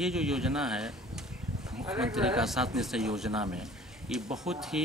ये जो योजना है मुख्यमंत्री का 7 निश्चय योजना में, ये बहुत ही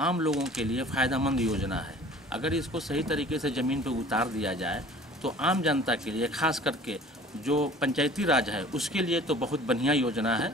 आम लोगों के लिए फ़ायदेमंद योजना है। अगर इसको सही तरीके से ज़मीन पर उतार दिया जाए तो आम जनता के लिए, खास करके जो पंचायती राज है उसके लिए तो बहुत बढ़िया योजना है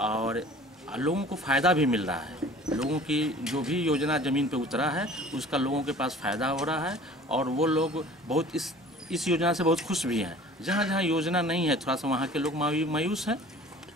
और लोगों को फ़ायदा भी मिल रहा है। लोगों की जो भी योजना ज़मीन पे उतरा है उसका लोगों के पास फ़ायदा हो रहा है और वो लोग बहुत इस योजना से बहुत खुश भी हैं। जहाँ जहाँ योजना नहीं है थोड़ा सा वहाँ के लोग मायूस हैं।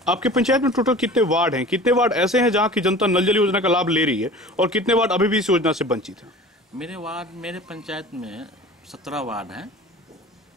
आपके पंचायत में टोटल कितने वार्ड हैं? कितने वार्ड ऐसे हैं जहाँ की जनता नल जल योजना का लाभ ले रही है और कितने वार्ड अभी भी इस योजना से वंचित हैं? मेरे पंचायत में 17 वार्ड हैं।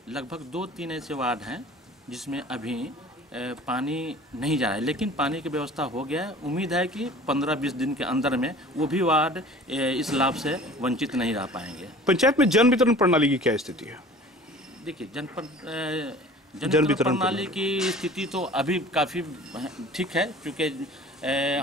लगभग 2-3 ऐसे वार्ड हैं जिसमें अभी पानी नहीं जा रहा है, लेकिन पानी की व्यवस्था हो गया है। उम्मीद है कि 15-20 दिन के अंदर में वो भी वार्ड इस लाभ से वंचित नहीं रह पाएंगे। पंचायत में जन वितरण प्रणाली की क्या स्थिति है? देखिए, जन वितरण प्रणाली की स्थिति तो अभी काफ़ी ठीक है, क्योंकि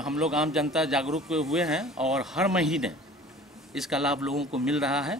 हम लोग आम जनता जागरूक हुए हैं और हर महीने इसका लाभ लोगों को मिल रहा है।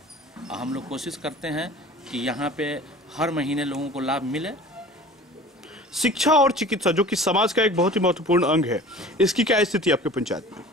हम लोग कोशिश करते हैं कि यहाँ पे हर महीने लोगों को लाभ मिले। शिक्षा और चिकित्सा, जो कि समाज का एक बहुत ही महत्वपूर्ण अंग है, इसकी क्या स्थिति है आपके पंचायत में?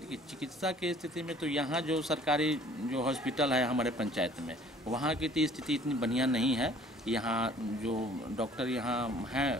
देखिए, चिकित्सा की स्थिति में तो यहाँ जो सरकारी जो हॉस्पिटल है हमारे पंचायत में, वहाँ की तो स्थिति इतनी बढ़िया नहीं है। यहाँ जो डॉक्टर यहाँ हैं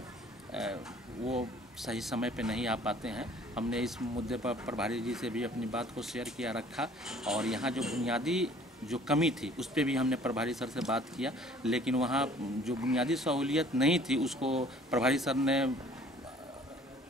वो सही समय पे नहीं आ पाते हैं। हमने इस मुद्दे पर प्रभारी जी से भी अपनी बात को शेयर किया रखा और यहाँ जो बुनियादी जो कमी थी उस पर भी हमने प्रभारी सर से बात किया, लेकिन वहाँ जो बुनियादी सहूलियत नहीं थी उसको प्रभारी सर ने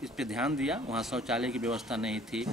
इस पे ध्यान दिया। वहाँ शौचालय की व्यवस्था नहीं थी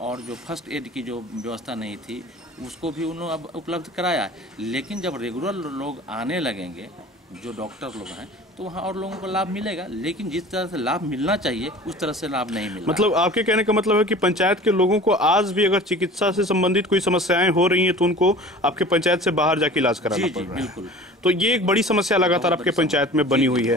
और जो फर्स्ट एड की जो व्यवस्था नहीं थी उसको भी उन्होंने अब उपलब्ध कराया। लेकिन जब रेगुलर लोग आने लगेंगे, जो डॉक्टर लोग हैं, तो वहाँ और लोगों को लाभ मिलेगा, लेकिन जिस तरह से लाभ मिलना चाहिए उस तरह से लाभ नहीं मिल रहा। मतलब आपके कहने का मतलब है कि पंचायत के लोगों को आज भी अगर चिकित्सा से संबंधित कोई समस्याएं हो रही हैं तो उनको आपके पंचायत से बाहर जाके इलाज कराना पड़ रहा है। बिल्कुल। तो ये एक बड़ी समस्या लगातार आपके पंचायत में बनी हुई है।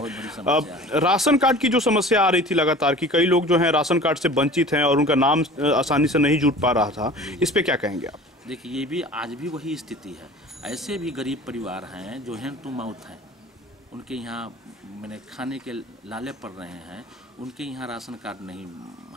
अब राशन कार्ड की जो समस्या आ रही थी लगातार, कि कई लोग जो हैं राशन कार्ड से वंचित हैं और उनका नाम आसानी से नहीं जुट पा रहा था, इस पे क्या कहेंगे आप? देखिए, ये भी आज भी वही स्थिति है। ऐसे भी गरीब परिवार हैं जो हैंड टू माउथ हैं, उनके यहाँ मैंने खाने के लाले पड़ रहे हैं, उनके यहाँ राशन कार्ड नहीं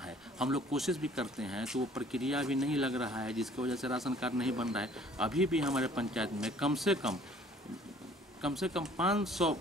है। हम लोग कोशिश भी करते हैं तो वो प्रक्रिया भी नहीं लग रहा है, जिसकी वजह से राशन कार्ड नहीं बन रहा है। अभी भी हमारे पंचायत में कम से कम 500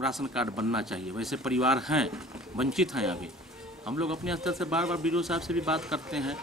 राशन कार्ड बनना चाहिए। वैसे परिवार हैं, वंचित हैं। अभी हम लोग अपने स्तर से बार बार BDO साहब से भी बात करते हैं,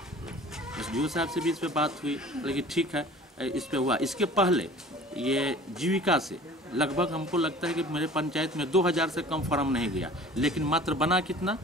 SDO साहब से भी इस पर बात हुई, लेकिन ठीक है इस पे हुआ। इसके पहले ये जीविका से लगभग हमको लगता है कि मेरे पंचायत में 2000 से कम फॉर्म नहीं गया, लेकिन मात्र बना कितना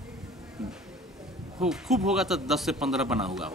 खूब होगा तो 10 से 15 बना होगा।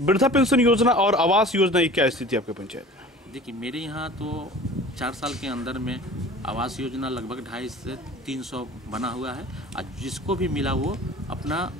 वृद्धा पेंशन योजना और आवास योजना की क्या स्थिति है आपके पंचायत में? देखिए, मेरे यहाँ तो 4 साल के अंदर में आवास योजना लगभग 250 से 300 बना हुआ है और जिसको भी मिला वो अपना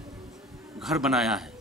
घर बनाया है,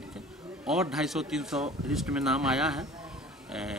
ठीक है? और 250-300 लिस्ट में नाम आया है।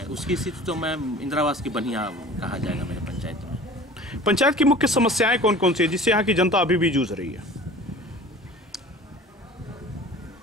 उसकी स्थिति तो मैं इंदिरा आवास की बढ़िया कहा जाएगा मेरे पंचायत में। पंचायत की मुख्य समस्याएं कौन कौन सी है जिससे यहाँ की जनता अभी भी जूझ रही है?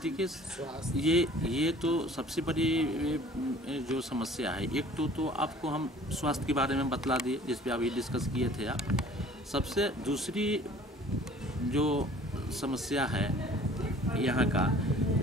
देखिए, ये तो सबसे बड़ी जो समस्या है, एक तो आपको हम स्वास्थ्य के बारे में बतला दिए, जिस पे अभी डिस्कस किए थे आप। सबसे दूसरी जो समस्या है यहाँ का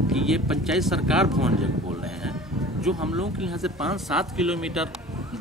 कि ये पंचायत सरकार भवन जब बोल रहे हैं, जो हम लोगों के यहाँ से 5-7 किलोमीटर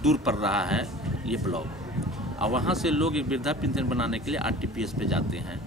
दूर पड़ रहा है ये ब्लॉक, और वहाँ से लोग एक वृद्धा पेंशन बनाने के लिए RTPS पे जाते हैं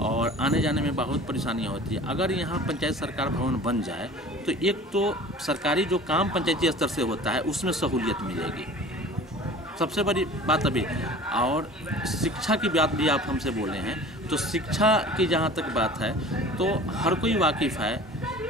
और आने जाने में बहुत परेशानियाँ होती है। अगर यहाँ पंचायत सरकार भवन बन जाए तो एक तो सरकारी जो काम पंचायती स्तर से होता है उसमें सहूलियत मिलेगी, सबसे बड़ी बात अभी। और शिक्षा की बात भी आप हमसे बोले हैं, तो शिक्षा की जहाँ तक बात है तो हर कोई वाकिफ़ है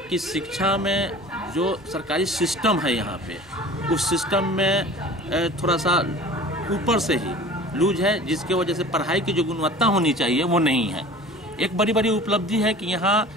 कि शिक्षा में जो सरकारी सिस्टम है यहाँ पे, उस सिस्टम में थोड़ा सा ऊपर से ही लूज है, जिसके वजह से पढ़ाई की जो गुणवत्ता होनी चाहिए वो नहीं है। एक बड़ी उपलब्धि है कि यहाँ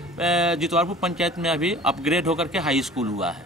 जितवारपुर पंचायत में अभी अपग्रेड होकर के हाई स्कूल हुआ है,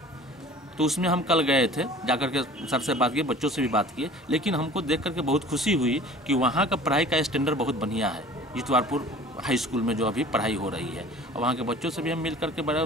तो उसमें हम कल गए थे, जाकर के सर से बात किए, बच्चों से भी बात किए, लेकिन हमको देख करके बहुत खुशी हुई कि वहाँ का पढ़ाई का स्टैंडर्ड बहुत बढ़िया है। जितवारपुर हाई स्कूल में जो अभी पढ़ाई हो रही है, और वहाँ के बच्चों से भी हम मिल करके बड़ा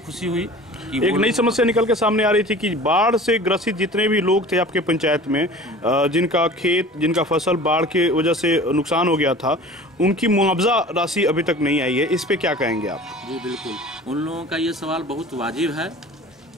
खुशी हुई कि एक नई समस्या निकल के सामने आ रही थी कि बाढ़ से ग्रसित जितने भी लोग थे आपके पंचायत में, जिनका खेत, जिनका फसल बाढ़ के वजह से नुकसान हो गया था, उनकी मुआवजा राशि अभी तक नहीं आई है। इस पे क्या कहेंगे आप? जी बिल्कुल, उन लोगों का ये सवाल बहुत वाजिब है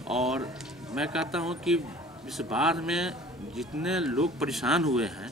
और मैं कहता हूँ कि इस बाढ़ में जितने लोग परेशान हुए हैं,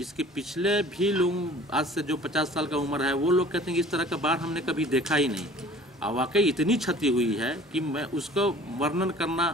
इसके पिछले भी लोग, आज से जो 50 साल का उम्र है, वो लोग कहते हैं कि इस तरह का बाढ़ हमने कभी देखा ही नहीं। और वाकई इतनी क्षति हुई है कि मैं उसको वर्णन करना,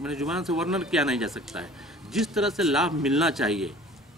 मेरे जुबान से वर्णन किया नहीं जा सकता है। जिस तरह से लाभ मिलना चाहिए,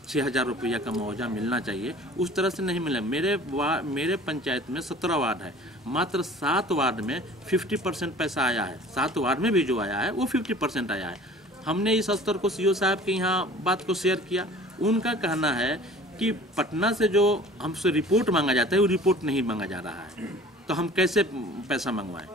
6,000 रुपया का मुआवजा मिलना चाहिए, उस तरह से नहीं मिला। मेरे पंचायत में 17 वार्ड है, मात्र 7 वार्ड में 50% पैसा आया है। 7 वार्ड में भी जो आया है वो 50% आया है। हमने इस स्तर को सीओ साहब के यहाँ बात को शेयर किया। उनका कहना है कि पटना से जो हमसे रिपोर्ट मांगा जाता है वो रिपोर्ट नहीं मांगा जा रहा है, तो हम कैसे पैसा मंगवाएं।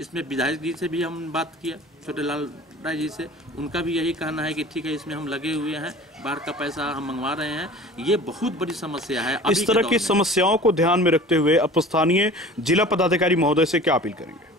इसमें विधायक जी से भी हम बात किया, छोटे लाल राय जी से, उनका भी यही कहना है कि ठीक है, इसमें हम लगे हुए हैं, बाढ़ का पैसा हम मंगवा रहे हैं। ये बहुत बड़ी समस्या है। इस तरह की समस्याओं को ध्यान में रखते हुए आप स्थानीय जिला पदाधिकारी महोदय से क्या अपील करेंगे?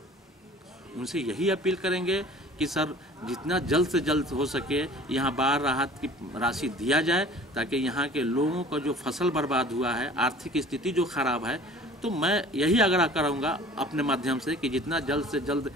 उनसे यही अपील करेंगे कि सर, जितना जल्द से जल्द हो सके यहाँ बाढ़ राहत की राशि दिया जाए, ताकि यहाँ के लोगों का जो फसल बर्बाद हुआ है, आर्थिक स्थिति जो खराब है, तो मैं यही आग्रह करूँगा अपने माध्यम से कि जितना जल्द से जल्द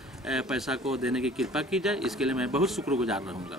पैसा को देने की कृपा की जाए। इसके लिए मैं बहुत शुक्रगुजार रहूँगा।